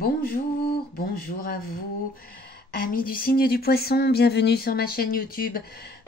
Bonjour, bonjour à vous, amis du signe du poisson, bienvenue sur ma chaîne YouTube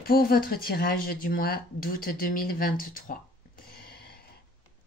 pour votre tirage du mois d'août 2023.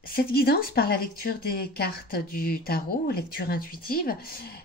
Cette guidance par la lecture des cartes du tarot, lecture intuitive,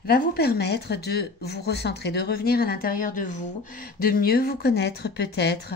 va vous permettre de vous recentrer, de revenir à l'intérieur de vous, de mieux vous connaître peut-être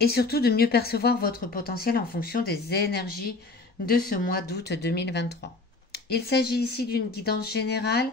et surtout de mieux percevoir votre potentiel en fonction des énergies de ce mois d'août 2023. Il s'agit ici d'une guidance générale.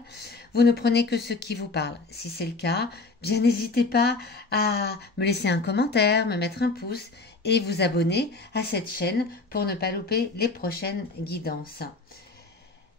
Vous ne prenez que ce qui vous parle. Si c'est le cas, bien n'hésitez pas à me laisser un commentaire, me mettre un pouce et vous abonner à cette chaîne pour ne pas louper les prochaines guidances.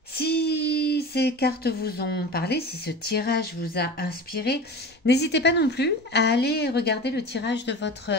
Si ces cartes vous ont parlé, si ce tirage vous a inspiré, n'hésitez pas non plus à aller regarder le tirage de votre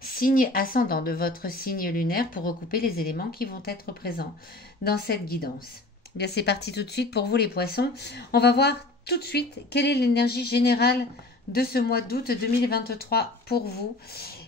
signe ascendant, de votre signe lunaire pour recouper les éléments qui vont être présents dans cette guidance. Bien, c'est parti tout de suite pour vous les poissons. On va voir tout de suite quelle est l'énergie générale de ce mois d'août 2023 pour vous.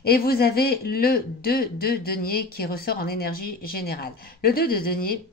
Et vous avez le 2 de denier qui ressort en énergie générale. Le 2 de denier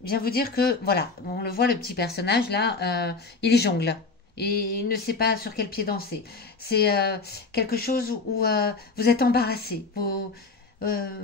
vient vous dire que, voilà, on le voit le petit personnage là, il jongle. Et il ne sait pas sur quel pied danser. C'est quelque chose où vous êtes embarrassé.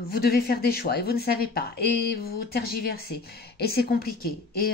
Vous devez faire des choix et vous ne savez pas et vous tergiversez et c'est compliqué et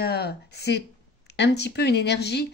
c'est un petit peu une énergie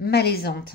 malaisante.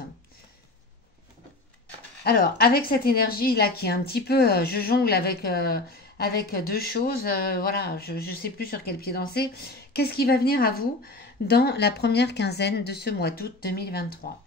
Alors avec cette énergie là qui est un petit peu, je jongle avec deux choses, voilà, je ne sais plus sur quel pied danser. Qu'est-ce qui va venir à vous dans la première quinzaine de ce mois d'août 2023?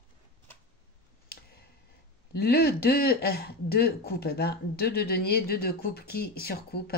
Le 2 de coupe, 2 de denier, 2 de coupe qui surcoupe.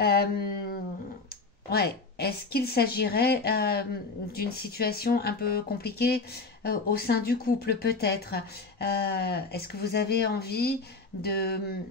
Ouais, est-ce qu'il s'agirait d'une situation un peu compliquée au sein du couple peut-être? Est-ce que vous avez envie de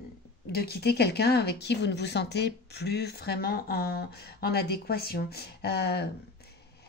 quitter quelqu'un avec qui vous ne vous sentez plus vraiment en adéquation?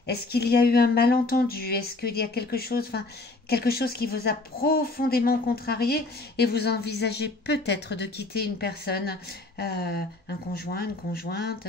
Est-ce qu'il y a eu un malentendu? Est-ce qu'il y a quelque chose qui vous a profondément contrarié et vous envisagez peut-être de quitter une personne, un conjoint, une conjointe?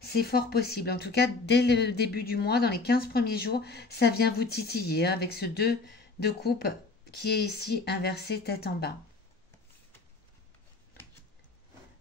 C'est fort possible. En tout cas, dès le début du mois, dans les 15 premiers jours, ça vient vous titiller avec ce 2 de coupe qui est ici inversé tête en bas.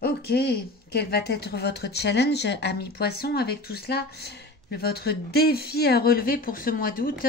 Ok, quel va être votre challenge, ami poisson, avec tout cela? Votre défi à relever pour ce mois d'août.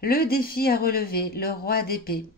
Le défi à relever, le roi d'épée.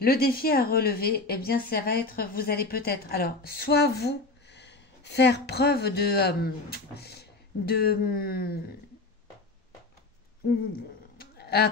Le défi à relever, eh bien, ça va être, vous allez peut-être, alors, soit vous faire preuve de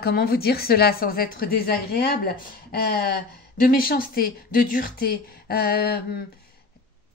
comment vous dire cela sans être désagréable, de méchanceté, de dureté,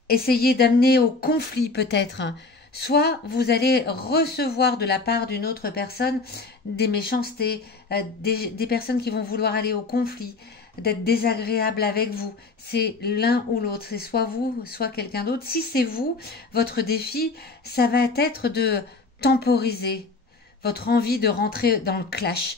essayer d'amener au conflit peut-être. Soit vous allez recevoir de la part d'une autre personne des méchancetés, des personnes qui vont vouloir aller au conflit, d'être désagréables avec vous. C'est l'un ou l'autre. C'est soit vous, soit quelqu'un d'autre. Si c'est vous, votre défi, ça va être de temporiser votre envie de rentrer dans le clash.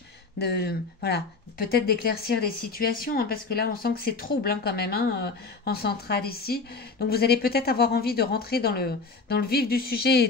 Voilà, peut-être d'éclaircir les situations, hein, parce que là on sent que c'est trouble hein, quand même en centrale ici. Donc vous allez peut-être avoir envie de rentrer dans le vif du sujet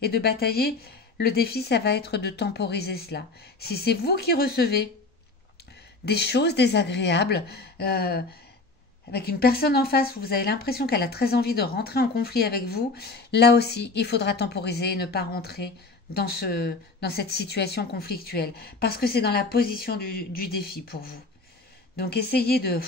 et de batailler. Le défi, ça va être de temporiser cela. Si c'est vous qui recevez des choses désagréables, avec une personne en face où vous avez l'impression qu'elle a très envie de rentrer en conflit avec vous, là aussi, il faudra temporiser et ne pas rentrer dans cette situation conflictuelle. Parce que c'est dans la position du défi pour vous. Donc essayez de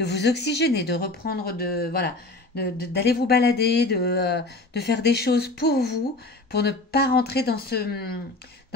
vous oxygéner, de reprendre, voilà, d'aller vous balader, de faire des choses pour vous, pour ne pas rentrer dans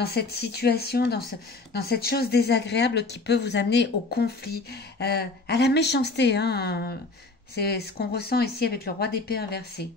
cette situation, dans cette chose désagréable qui peut vous amener au conflit, à la méchanceté. Hein. C'est ce qu'on ressent ici avec le roi d'épée inversé.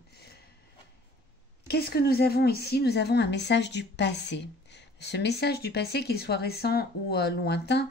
Qu'est-ce que nous avons ici? Nous avons un message du passé. Ce message du passé, qu'il soit récent ou lointain,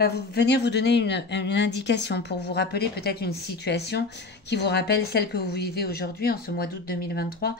va venir vous donner une indication pour vous rappeler peut-être une situation qui vous rappelle celle que vous vivez aujourd'hui en ce mois d'août 2023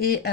et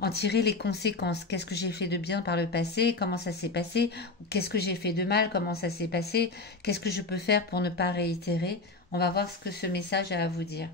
en tirer les conséquences. Qu'est-ce que j'ai fait de bien par le passé? Comment ça s'est passé? Qu'est-ce que j'ai fait de mal? Comment ça s'est passé? Qu'est-ce que je peux faire pour ne pas réitérer? On va voir ce que ce message a à vous dire.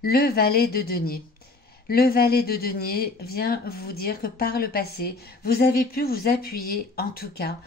Le valet de denier. Le valet de denier vient vous dire que par le passé, vous avez pu vous appuyer, en tout cas,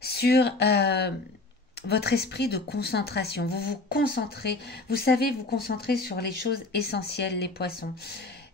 sur votre esprit de concentration. Vous vous concentrez, vous savez vous concentrer sur les choses essentielles, les poissons.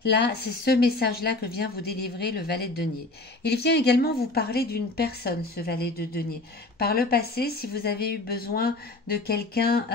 Là, c'est ce message-là que vient vous délivrer le valet de denier. Il vient également vous parler d'une personne, ce valet de denier. Par le passé, si vous avez eu besoin de quelqu'un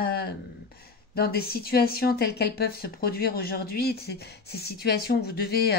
dans des situations telles qu'elles peuvent se produire aujourd'hui, ces situations où vous devez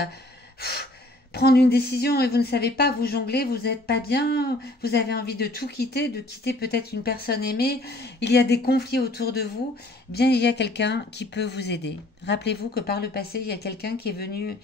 prendre une décision et vous ne savez pas, vous jonglez, vous n'êtes pas bien, vous avez envie de tout quitter, de quitter peut-être une personne aimée, il y a des conflits autour de vous, eh bien il y a quelqu'un qui peut vous aider. Rappelez-vous que par le passé, il y a quelqu'un qui est venu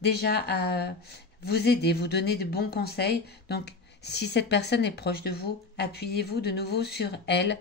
déjà à vous aider, vous donner de bons conseils. Donc si cette personne est proche de vous, appuyez-vous de nouveau sur elle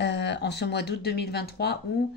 en ce mois d'août 2023 où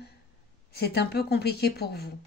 c'est un peu compliqué pour vous.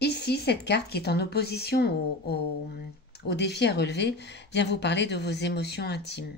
Ici, cette carte qui est en opposition au défi à relever vient vous parler de vos émotions intimes.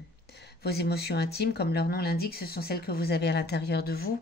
Vos émotions intimes, comme leur nom l'indique, ce sont celles que vous avez à l'intérieur de vous.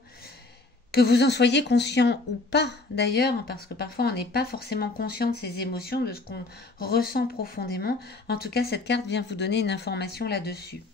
Que vous en soyez conscient ou pas d'ailleurs, parce que parfois on n'est pas forcément conscient de ces émotions, de ce qu'on ressent profondément. En tout cas, cette carte vient vous donner une information là-dessus.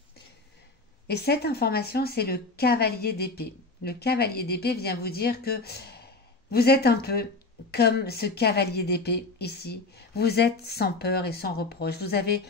Et cette information, c'est le cavalier d'épée. Le cavalier d'épée vient vous dire que vous êtes un peu comme ce cavalier d'épée ici. Vous êtes sans peur et sans reproche. Vous avez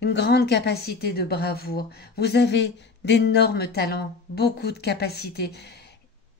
une grande capacité de bravoure. Vous avez d'énormes talents, beaucoup de capacités.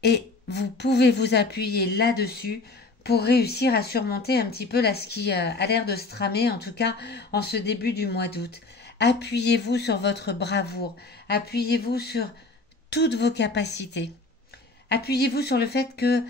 Et vous pouvez vous appuyer là-dessus pour réussir à surmonter un petit peu là, ce qui a l'air de se tramer, en tout cas en ce début du mois d'août. Appuyez-vous sur votre bravoure. Appuyez-vous sur toutes vos capacités. Appuyez-vous sur le fait que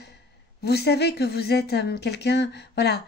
vous savez que vous êtes quelqu'un, voilà,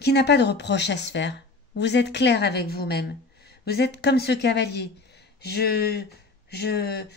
qui n'a pas de reproche à se faire. Vous êtes clair avec vous-même. Vous êtes comme ce cavalier. Je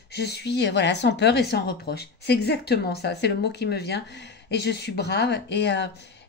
suis, voilà, sans peur et sans reproche. C'est exactement ça. C'est le mot qui me vient. Et je suis brave et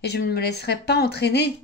je ne me laisserai pas entraîner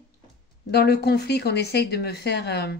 dans le conflit qu'on essaye de me faire,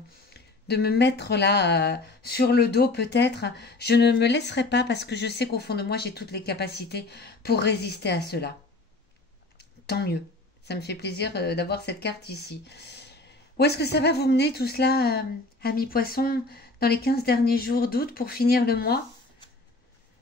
de me mettre là sur le dos peut-être. Je ne me laisserai pas parce que je sais qu'au fond de moi, j'ai toutes les capacités pour résister à cela. Tant mieux. Ça me fait plaisir d'avoir cette carte ici. Où est-ce que ça va vous mener tout cela, amis poissons, dans les 15 derniers jours d'août pour finir le mois?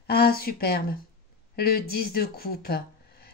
Ah, superbe. Le 10 de coupe.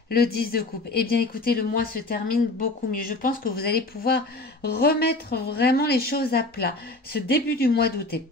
Le 10 de coupe. Eh bien, écoutez, le mois se termine beaucoup mieux. Je pense que vous allez pouvoir remettre vraiment les choses à plat. Ce début du mois d'août est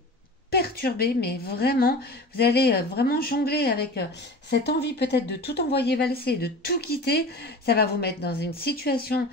perturbé, mais vraiment, vous allez vraiment jongler avec cette envie peut-être de tout envoyer valser, de tout quitter. Ça va vous mettre dans une situation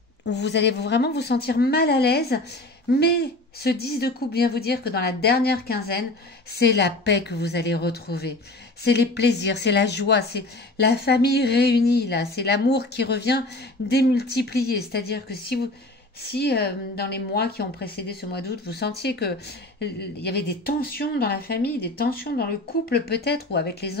où vous allez vraiment vous sentir mal à l'aise, mais ce 10 de coupe vient vous dire que dans la dernière quinzaine, c'est la paix que vous allez retrouver. C'est les plaisirs, c'est la joie, c'est la famille réunie, là, c'est l'amour qui revient démultiplié. C'est-à-dire que si dans les mois qui ont précédé ce mois d'août, vous sentiez que il y avait des tensions dans la famille, des tensions dans le couple peut-être, ou avec les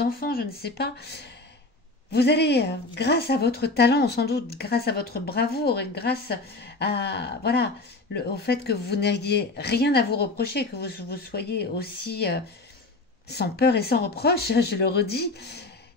enfants, je ne sais pas, vous allez, grâce à votre talent, sans doute, grâce à votre bravoure et grâce à, voilà, au fait que vous n'ayez rien à vous reprocher, que vous soyez aussi sans peur et sans reproche, je le redis,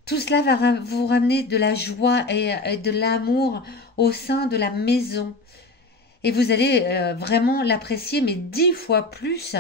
tout cela va vous ramener de la joie et de l'amour au sein de la maison. Et vous allez vraiment l'apprécier, mais 10 fois plus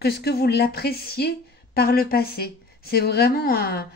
que ce que vous l'appréciez par le passé. C'est vraiment un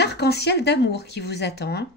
arc-en-ciel d'amour qui vous attend. Hein.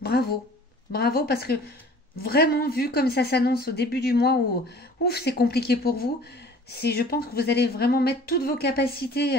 Bravo. Bravo parce que vraiment, vu comme ça s'annonce au début du mois où, ouf, c'est compliqué pour vous, je pense que vous allez vraiment mettre toutes vos capacités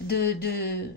de, de,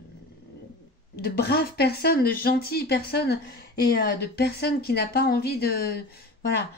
de braves personnes, de gentilles personnes et de personnes qui n'ont pas envie de... Voilà,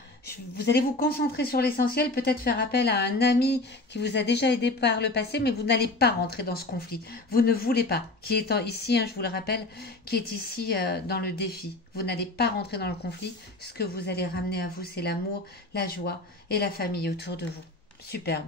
vous allez vous concentrer sur l'essentiel, peut-être faire appel à un ami qui vous a déjà aidé par le passé, mais vous n'allez pas rentrer dans ce conflit. Vous ne voulez pas, qui est ici, hein, je vous le rappelle, qui est ici dans le défi. Vous n'allez pas rentrer dans le conflit. Ce que vous allez ramener à vous, c'est l'amour, la joie et la famille autour de vous. Superbe.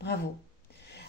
Bravo.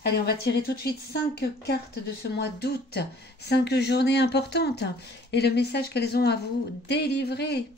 Allez, on va tirer tout de suite 5 cartes de ce mois d'août. 5 journées importantes. Et le message qu'elles ont à vous délivrer.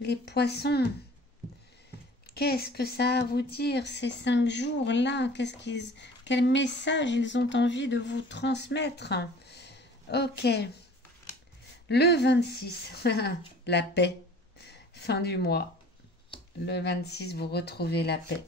Les poissons. Qu'est-ce que ça a à vous dire ces 5 jours-là? Quel message ils ont envie de vous transmettre? Ok. Le 26, la paix, fin du mois. Le 26, vous retrouvez la paix.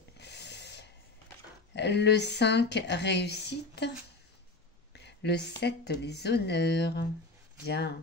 Le 5, réussite. Le 7, les honneurs. Bien.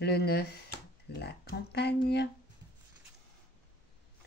Le 9, la campagne.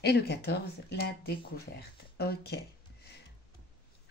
Et le 14, la découverte. Ok.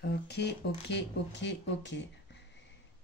Ok, ok, ok, ok.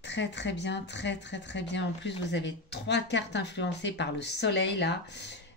Très, très bien, très, très, très bien. En plus, vous avez 3 cartes influencées par le soleil, là.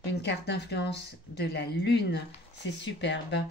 Une carte d'influence de la lune. C'est superbe.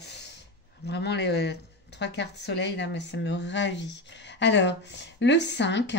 Vraiment, les 3 cartes soleil, là, mais ça me ravit. Alors, le 5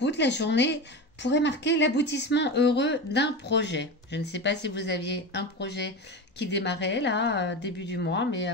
août, la journée pourrait marquer l'aboutissement heureux d'un projet. Je ne sais pas si vous aviez un projet qui démarrait, là, début du mois, mais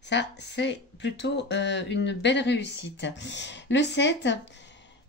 ça, c'est plutôt une belle réussite. Le 7,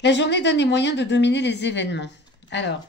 la journée donne les moyens de dominer les événements. Alors,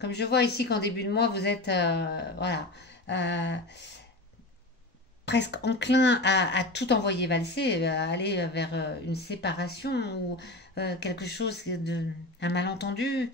comme je vois ici qu'en début de mois, vous êtes voilà, presque enclin à tout envoyer valser, à aller vers une séparation ou quelque chose, un malentendu,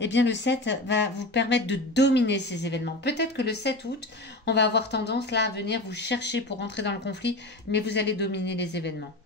eh bien le 7 va vous permettre de dominer ces événements. Peut-être que le 7 août, on va avoir tendance là à venir vous chercher pour entrer dans le conflit, mais vous allez dominer les événements.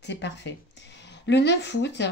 C'est parfait. Le 9 août,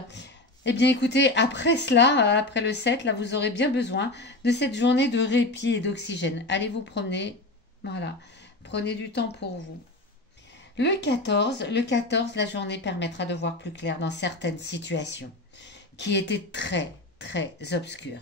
eh bien écoutez, après cela, après le 7, là vous aurez bien besoin de cette journée de répit et d'oxygène. Allez vous promener, voilà, prenez du temps pour vous. Le 14, la journée permettra de voir plus clair dans certaines situations qui étaient très, très obscures.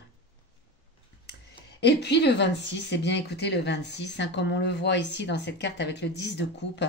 Et puis le 26, eh bien écoutez, le 26, comme on le voit ici dans cette carte avec le 10 de coupe,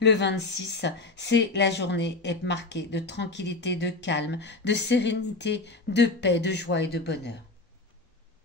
le 26, c'est la journée est marquée de tranquillité, de calme, de sérénité, de paix, de joie et de bonheur.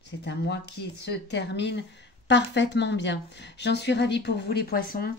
C'est un mois qui se termine parfaitement bien. J'en suis ravie pour vous les poissons.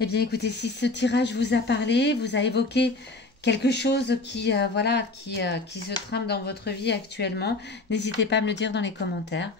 Eh bien écoutez, si ce tirage vous a parlé, vous a évoqué quelque chose qui, voilà, qui se trame dans votre vie actuellement, n'hésitez pas à me le dire dans les commentaires.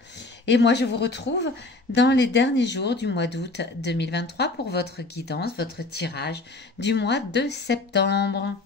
Et moi, je vous retrouve dans les derniers jours du mois d'août 2023 pour votre guidance, votre tirage du mois de septembre.